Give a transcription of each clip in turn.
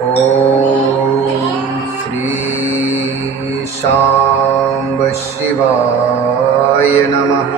ओम श्री शांब शिवाय नमः।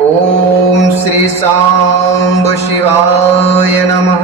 ओम श्री शांब शिवाय नमः।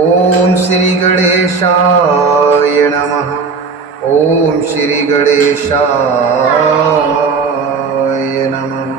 ओम श्री गणेशाय नमः। ओम श्री गणेशाय नमः।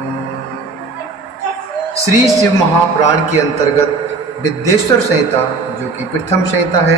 श्री शिव महापुराण के अंतर्गत विद्येश्वर संहिता, जो कि प्रथम संहिता है,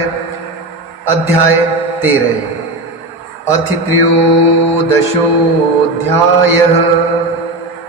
अध्याय 13। अथ त्रयोदशोऽध्यायः।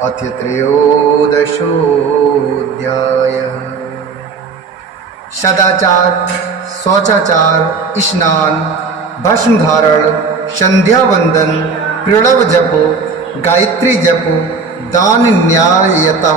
अथ त्रयोदशोऽध्यायः। सदाचार, शौचाचार, स्नान, भस्म धारण, संध्या वंदन, प्रणव जप, गायत्री जप, दान न्यायता,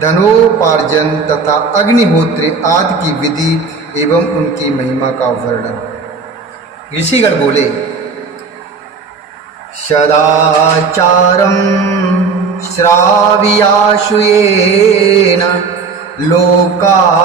धनोपार्जन तथा अग्निहोत्र आदि की विधि एवं उनकी महिमा का वर्णन। ऋषिगण बोले, सदाचारं श्रावयाशुयेन लोकाञ्जेदबोधः।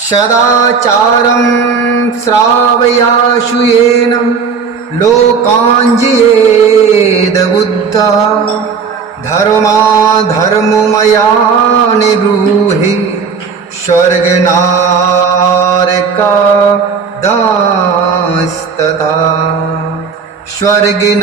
सदाचारं श्रावयाशुयेन लोकाञ्जेदबुद्धः। धर्माधर्ममया निब्रूहि स्वर्गनारकदास्तथा। स्वर्गनारकदास्तथा।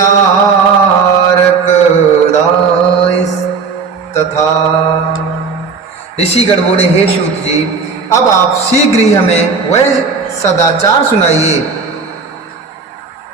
ऋषिगण बोले, हे सूत जी, अब आप शीघ्र ही हमें वह सदाचार सुनाइए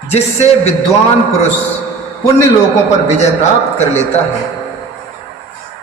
जिससे विद्वान पुरुष पुण्य लोकों पर विजय प्राप्त कर लेता है।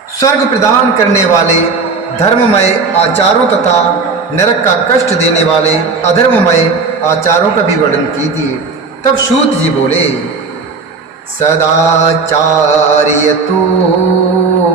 स्वर्ग प्रदान करने वाले धर्ममय आचारों तथा नरक का कष्ट देने वाले अधर्ममय आचारों का भी वर्णन कीजिए। तब सूत जी बोले, सदाचार्यतो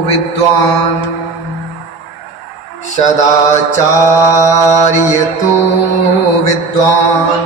विद्वान, सदाचार्यतो विद्वान,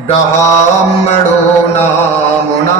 ब्राह्मणो नामुनामतः,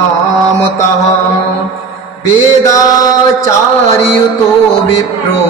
वेदाचार्युतो विप्रो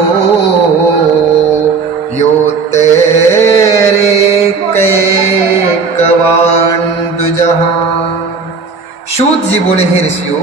योत्तरेकैकवान् द्विजः। सूत जी बोले, हे ऋषियों,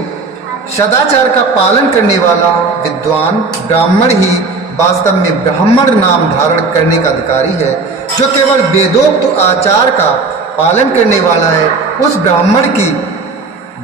सदाचार का पालन करने वाला विद्वान ब्राह्मण ही वास्तव में ब्राह्मण नाम धारण करने का अधिकारी है। जो केवल वेदोक्त आचार का पालन करने वाला है, उस ब्राह्मण की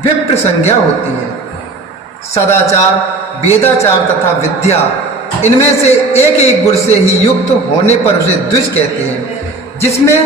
विप्र संज्ञा होती है। सदाचार, वेदाचार तथा विद्या, इनमें से एक एक गुण से ही युक्त होने पर उसे द्विज कहते हैं। जिसमें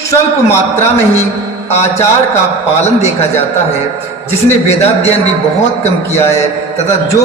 स्वल्प मात्रा में ही आचार का पालन देखा जाता है, जिसने वेदाध्ययन भी बहुत कम किया है, तथा जो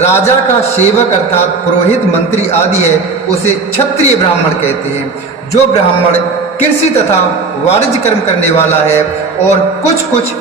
राजा का सेवक अर्थात पुरोहित, मंत्री आदि है, उसे क्षत्रिय ब्राह्मण कहते हैं। जो ब्राह्मण कृषि तथा वाणिज्य कर्म करने वाला है और कुछ कुछ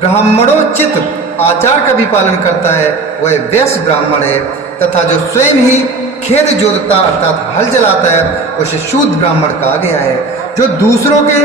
ब्राह्मणोचित आचार का भी पालन करता है, वह वैश्य ब्राह्मण है। तथा जो स्वयं ही खेत जोतता अर्थात हल चलाता है, उसे शूद्र ब्राह्मण कहा गया है। जो दूसरों के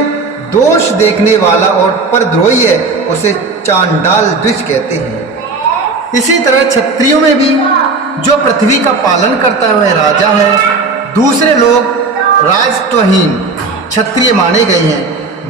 दोष देखने वाला और परद्रोही है, उसे चांडाल द्विज कहते हैं। इसी तरह क्षत्रियों में भी जो पृथ्वी का पालन करता है, वह राजा है। दूसरे लोग राजत्वहीन क्षत्रिय माने गए हैं।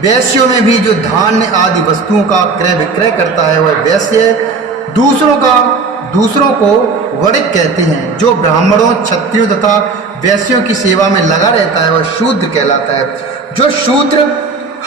वैश्यों में भी जो धान्य आदि वस्तुओं का क्रय विक्रय करता है, वह वैश्य है। दूसरों को वणिक कहते हैं। जो ब्राह्मणों, क्षत्रियों तथा वैश्यों की सेवा में लगा रहता है, वह शूद्र कहलाता है। जो शूद्र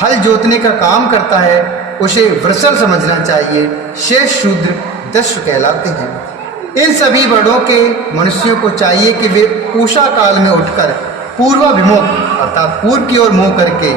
हल जोतने का काम करता है, उसे वृषल समझना चाहिए। शेष शूद्र दस्यु कहलाते हैं। इन सभी वर्णों के मनुष्यों को चाहिए कि वे उषा काल में उठकर पूर्वाभिमुख अर्थात पूर्व की ओर मुँह करके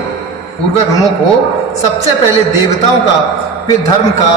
पूर्वाभिमुख हो। सबसे पहले देवताओं का, फिर धर्म का,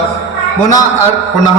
पुनः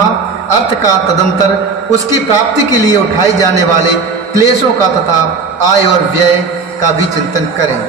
अर्थ का, तदंतर उसकी प्राप्ति के लिए उठाए जाने वाले क्लेशों का तथा आय और व्यय का भी चिंतन करें।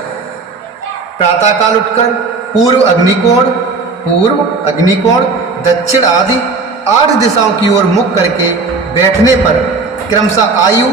प्रातःकाल उठकर पूर्व अग्निकोण, दक्षिण आदि 8 दिशाओं की ओर मुख करके बैठने पर क्रमशः आयु,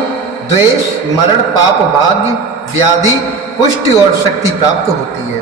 द्वेष, मरण, पाप, भाग्य, व्याधि, पुष्टि और शक्ति प्राप्त होती है।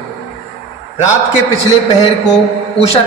रात के पिछले पहर को उषा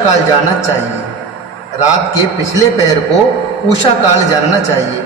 काल जाना चाहिए।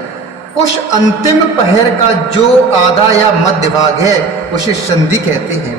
उस अंतिम पहर का जो आधा या मध्य भाग है उसे संधि कहते हैं।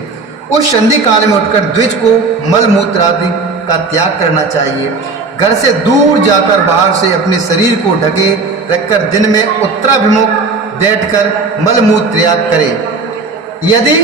उस संधि काल में उठकर द्विज को मल मूत्र आदि का त्याग करना चाहिए। घर से दूर जाकर बाहर से अपने शरीर को ढके रखकर दिन में उत्तराभिमुख बैठकर मल मूत्र त्याग करे। यदि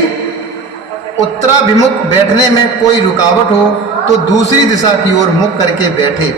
उत्तराभिमुख बैठने में कोई रुकावट हो तो दूसरी दिशा की ओर मुख करके बैठे।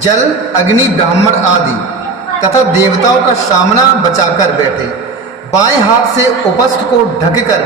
जल, अग्नि, ब्राह्मण आदि तथा देवताओं का सामना बचाकर बैठे। बाएं हाथ से उपस्थ को ढककर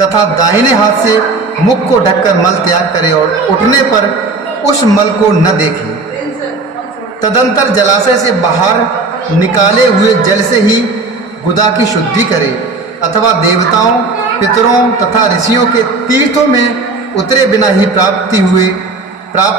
तथा दाहिने हाथ से मुख को ढककर मल त्याग करे और उठने पर उस मल को न देखे। तदंतर जलाशय से बाहर निकाले हुए जल से ही गुदा की शुद्धि करे अथवा देवताओं, पितरों तथा ऋषियों के तीर्थों में उतरे बिना ही प्राप्त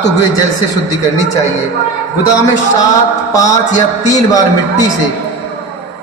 हुए जल से शुद्धि करनी चाहिए। गुदा में 7, 5 या 3 बार मिट्टी से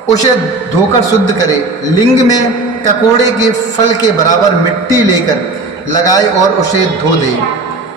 उसे धोकर शुद्ध करे। लिंग में ककोड़े के फल के बराबर मिट्टी लेकर लगाए और उसे धो दे।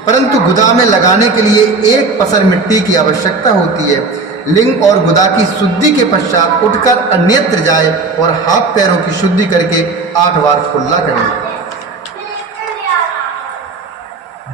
परंतु गुदा में लगाने के लिए 1 पसर मिट्टी की आवश्यकता होती है। लिंग और गुदा की शुद्धि के पश्चात उठकर अन्यत्र जाए और हाथ पैरों की शुद्धि करके 8 बार कुल्ला करे।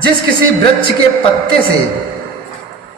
जिस किसी वृक्ष के पत्ते से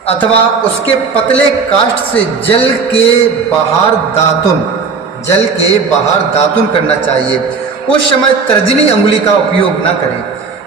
अथवा उसके पतले काष्ठ से जल के बाहर दातुन करना चाहिए, उस समय तर्जनी अंगुली का उपयोग न करें।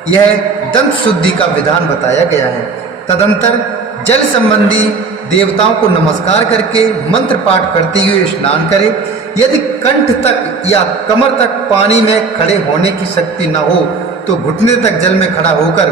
यह दंत शुद्धि का विधान बताया गया है। तदंतर जल संबंधी देवताओं को नमस्कार करके मंत्र पाठ करते हुए स्नान करें। यदि कंठ तक या कमर तक पानी में खड़े होने की शक्ति न हो तो घुटने तक जल में खड़ा होकर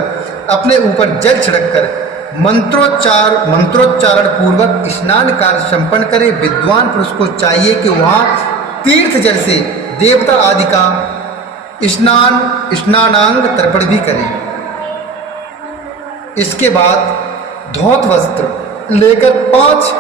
अपने ऊपर जल छिड़ककर मंत्रोच्चारण पूर्वक स्नान कार्य संपन्न करे। विद्वान पुरुष को चाहिए कि वहाँ तीर्थ जल से देवता आदि का स्नानांग तर्पण भी करे। इसके बाद धौत वस्त्र लेकर 5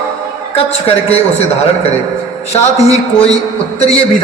कच्छ करके उसे धारण करे। साथ ही कोई उत्तरीय भी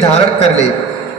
धारण कर ले,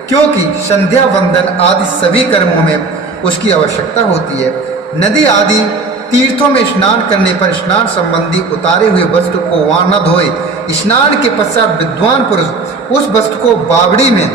क्योंकि संध्या वंदन आदि सभी कर्मों में उसकी आवश्यकता होती है। नदी आदि तीर्थों में स्नान करने पर स्नान संबंधी उतारे हुए वस्त्र को वहाँ न धोए। स्नान के पश्चात विद्वान पुरुष उस वस्त्र को बावड़ी में,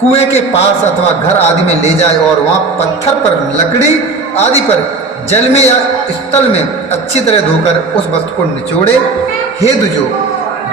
कुएं के पास अथवा घर आदि में ले जाए और वहाँ पत्थर पर, लकड़ी आदि पर जल में या स्थल में अच्छी तरह धोकर उस वस्त्र को निचोड़े। हे द्विजों,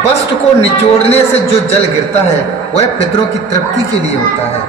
वस्त्र को निचोड़ने से जो जल गिरता है वह पितरों की तृप्ति के लिए होता है।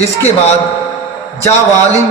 इसके बाद जावाली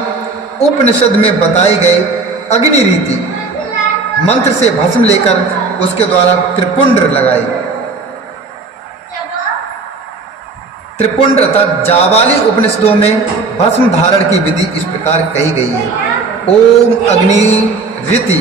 उपनिषद में बताई गए अग्नि रीति मंत्र से भस्म लेकर उसके द्वारा त्रिपुंड लगाए। त्रिपुंड अर्थात जावाली उपनिषदों में भस्म धारण की विधि इस प्रकार कही गई है। ओम अग्नि रीति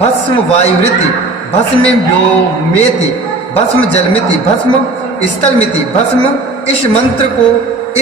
भस्म वायुवृति भस्म व्योमेति भस्म जलमिति भस्म स्थलमिति भस्म। इस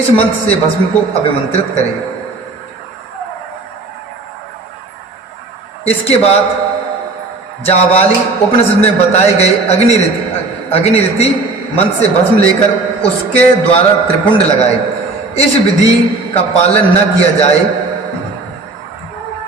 मंत्र से भस्म को अभिमंत्रित करें। इसके बाद जावाली उपनिषद में बताए गए अग्नि रीति मंत्र से भस्म लेकर उसके द्वारा त्रिपुंड लगाए। इस विधि का पालन न किया जाए,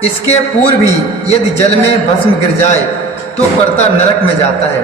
इसके पूर्व ही यदि जल में भस्म गिर जाए तो कर्ता नरक में जाता है।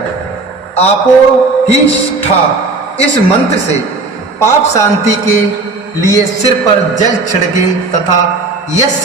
आपो ही स्था इस मंत्र से पाप शांति के लिए सिर पर जल छिड़के तथा यश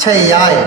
छयाय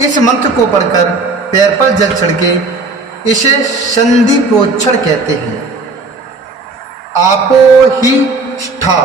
इस मंत्र को पढ़कर पैर पर जल छिड़के, इसे संधि प्रोक्षण कहते हैं। आपो ही स्था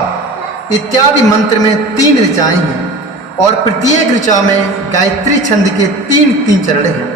इत्यादि मंत्र में 3 ऋचाएं हैं और प्रत्येक ऋचा में गायत्री छंद के 3 चरण हैं।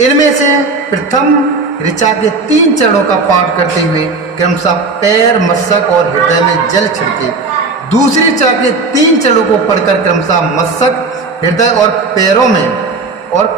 इनमें से प्रथम ऋचा के 3 चरणों का पाठ करते हुए क्रमशः पैर, मस्तक और हृदय में जल छिड़के। दूसरी ऋचा के 3 चरणों को पढ़कर क्रमशः मस्तक, हृदय और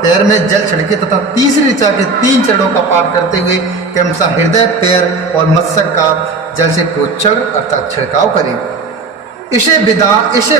पैर में जल छिड़के तथा तीसरी ऋचा के 3 चरणों का पाठ करते हुए क्रमशः हृदय, पैर और मस्तक का जल से प्रोक्षण अर्थात छिड़काव करें। इसे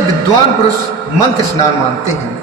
विद्वान पुरुष मंत्र स्नान मानते हैं।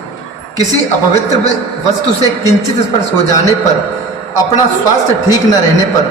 किसी अपवित्र वस्तु से किंचित स्पर्श हो जाने पर, अपना स्वास्थ्य ठीक न रहने पर,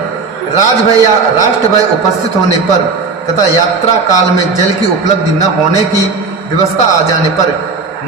राजभय या राष्ट्रभय उपस्थित होने पर तथा यात्रा काल में जल की उपलब्धि न होने की व्यवस्था आ जाने पर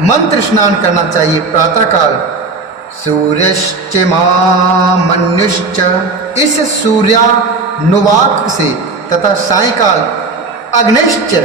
मंत्र स्नान करना चाहिए। प्रातःकाल सूर्यश्च मामन्युश्च, इस सूर्यानुवाक से तथा सायंकाल अग्निश्च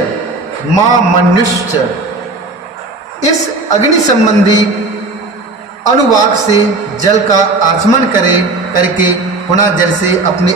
मामन्युश्च, इस अग्नि संबंधी अनुवाक से जल का आचमन करके पुनः जल से अपने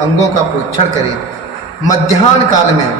अंगों का प्रोक्षण करे। मध्याह्न काल में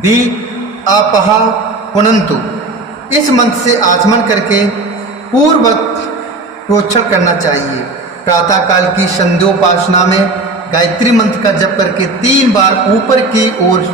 भी आपह पुनंतु, इस मंत्र से आचमन करके पूर्ववत प्रोक्षण करना चाहिए। प्रातः काल की संध्योपासना में गायत्री मंत्र का जप करके 3 बार ऊपर की ओर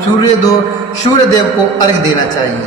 सूर्यदेव को अर्घ्य देना चाहिए।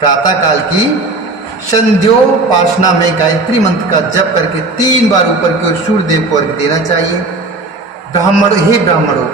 प्रातः काल की संध्योपासना में गायत्री मंत्र का जप करके 3 बार ऊपर की ओर सूर्यदेव को अर्घ्य देना चाहिए। हे ब्राह्मणों,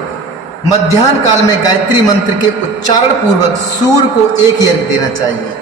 मध्याह्न काल में गायत्री मंत्र के उच्चारण पूर्वक सूर्य को एक ही अर्घ्य देना चाहिए।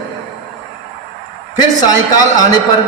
फिर सायंकाल आने पर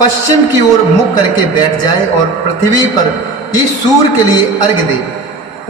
पश्चिम की ओर मुख करके बैठ जाए और पृथ्वी पर ही सूर्य के लिए अर्घ्य दे,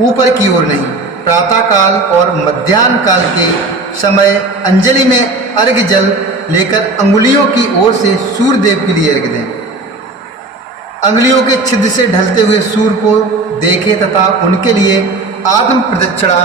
ऊपर की ओर नहीं। प्रातः काल और मध्याह्न काल के समय अंजलि में अर्घ्य जल लेकर अंगुलियों की ओर से सूर्य देव के लिए अर्घ्य दें। अंगुलियों के छिद्र से ढलते हुए सूर्य को देखें तथा उनके लिए आत्म प्रदक्षिणा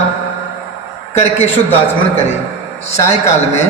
करके शुद्ध आचमन करें। सायंकाल में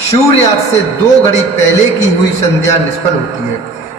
सूर्यास्त से 2 घड़ी पहले की हुई संध्या निष्फल होती है,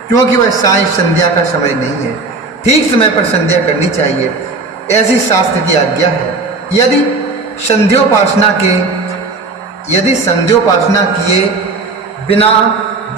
क्योंकि वह साय संध्या का समय नहीं है। ठीक समय पर संध्या करनी चाहिए, ऐसी शास्त्र की आज्ञा है। यदि संध्योपासना किए बिना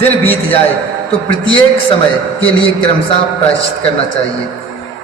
दिन बीत जाए तो प्रत्येक समय के लिए क्रमशः प्रायश्चित करना चाहिए।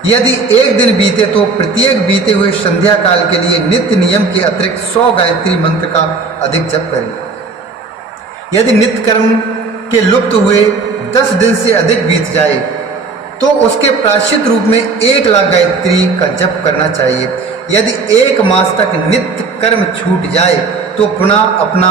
यदि एक दिन बीते तो प्रत्येक बीते हुए संध्या काल के लिए नित्य नियम के अतिरिक्त 100 गायत्री मंत्र का अधिक जप करें। यदि नित्य कर्म के लुप्त हुए 10 दिन से अधिक बीत जाए तो उसके प्रायश्चित रूप में 1 लाख गायत्री का जप करना चाहिए। यदि 1 मास तक नित्य कर्म छूट जाए तो पुनः अपना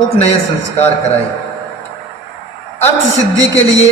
उपनयन संस्कार कराए। अर्थ सिद्धि के लिए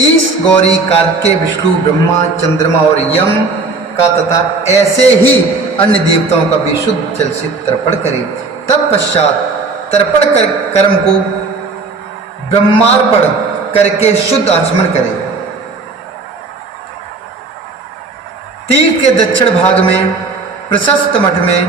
ईश, गौरी, कार्तिकेय, विष्णु, ब्रह्मा, चंद्रमा और यम का तथा ऐसे ही अन्य देवताओं का भी शुद्ध जल से तर्पण करें। तत्पश्चात तर्पण कर्म को ब्रह्मार्पण करके शुद्ध आचमन करें। तीर्थ के दक्षिण भाग में प्रशस्त मठ में,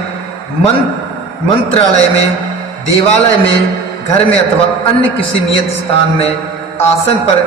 मंत्रालय में, देवालय में, घर में अथवा अन्य किसी नियत स्थान में आसन पर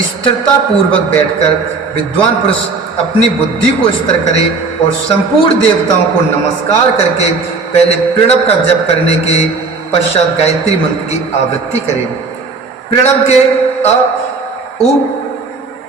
स्थिरता पूर्वक बैठकर विद्वान पुरुष अपनी बुद्धि को स्थिर करे और संपूर्ण देवताओं को नमस्कार करके पहले प्रणव का जप करने के पश्चात गायत्री मंत्र की आवृत्ति करें। प्रणव के अ, उ,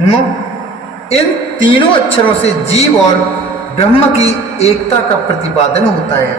म, इन तीनों अक्षरों से जीव और ब्रह्म की एकता का प्रतिपादन होता है।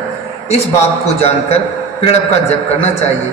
इस बात को जानकर प्रणव का जप करना चाहिए।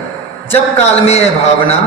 जप काल में यह भावना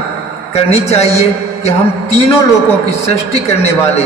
करनी चाहिए कि हम तीनों लोकों की सृष्टि करने वाले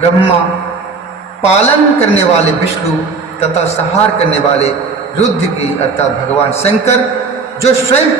ब्रह्मा, पालन करने वाले विष्णु तथा संहार करने वाले रुद्र की अर्थात भगवान शंकर जो स्वयं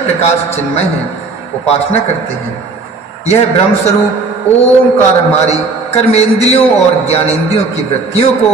प्रकाश चिन्मय हैं, उपासना करते हैं। यह ब्रह्म स्वरूप ओंकार हमारी कर्मेंद्रियों और ज्ञानेंद्रियों की वृत्तियों को,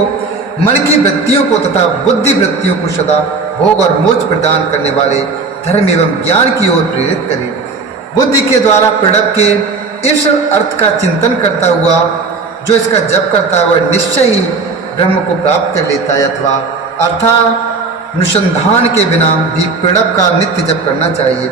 मन की वृत्तियों को तथा बुद्धि वृत्तियों को सदा भोग और मोक्ष प्रदान करने वाले धर्म एवं ज्ञान की ओर प्रेरित करें। बुद्धि के द्वारा प्रणव के इस अर्थ का चिंतन करता हुआ जो इसका जप करता है वह निश्चय ही ब्रह्म को प्राप्त कर लेता है। अथवा अर्थानुसंधान के बिना भी प्रणव का नित्य जप करना चाहिए।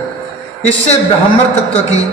इससे ब्राह्मण तत्व की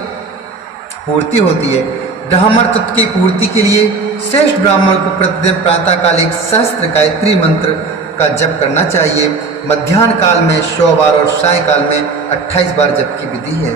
पूर्ति होती है। ब्राह्मण तत्व की पूर्ति के लिए श्रेष्ठ ब्राह्मण को प्रतिदिन प्रातःकाल 1 सहस्त्र गायत्री मंत्र का जप करना चाहिए। मध्याह्न काल में 100 बार और सायंकाल में 28 बार जप की विधि है।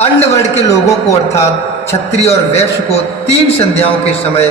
अन्य वर्ण के लोगों को अर्थात क्षत्रिय और वैश्य को 3 संध्याओं के समय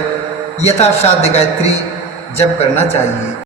यथासाध्य गायत्री जप करना चाहिए।